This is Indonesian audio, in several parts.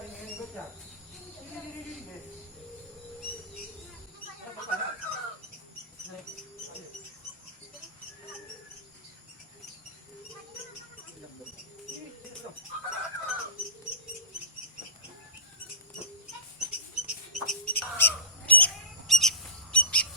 ini gocak.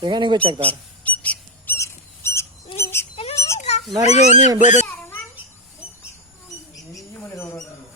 Jangan nih gocak tar. Mari ini buat. Ini mana orang ini?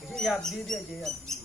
Ini ya abdi dia aja ya abdi.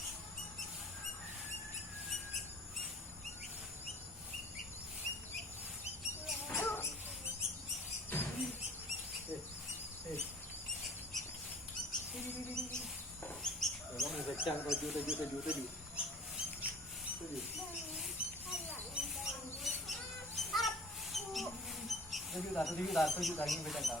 Tujuh. Tujuh ini beda kau.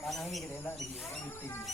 Tanah ini kita nak lagi, kan tinggi.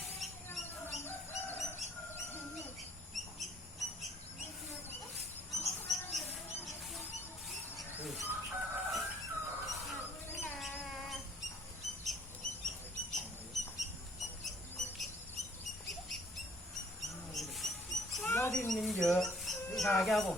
Nó đi mình giờ đi xài ra không?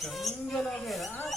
Cứng nó về đã.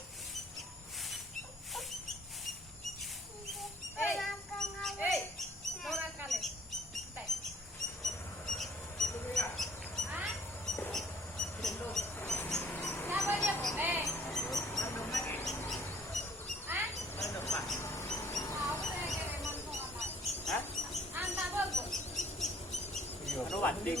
Ano wanding?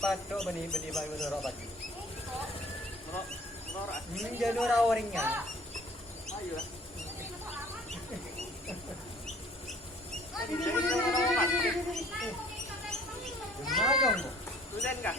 Paco bani bayu doro pagi. Ini jadi orangnya. Ayo lah. Gimana dong? Tulen kah?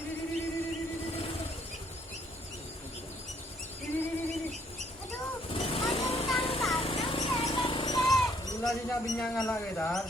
Larinya binyangan lagi dar.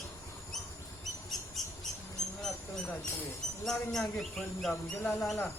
Tuh lagi. Larinya gitu benda benda lah.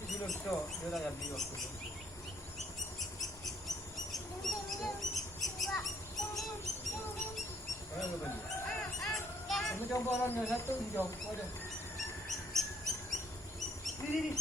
Ini loh cok, dia dah jadi waktu. Kamu coba orangnya satu, jauh ada. Ini,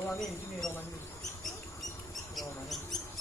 ruang ini, sini ruangan ini. Ruangan ini.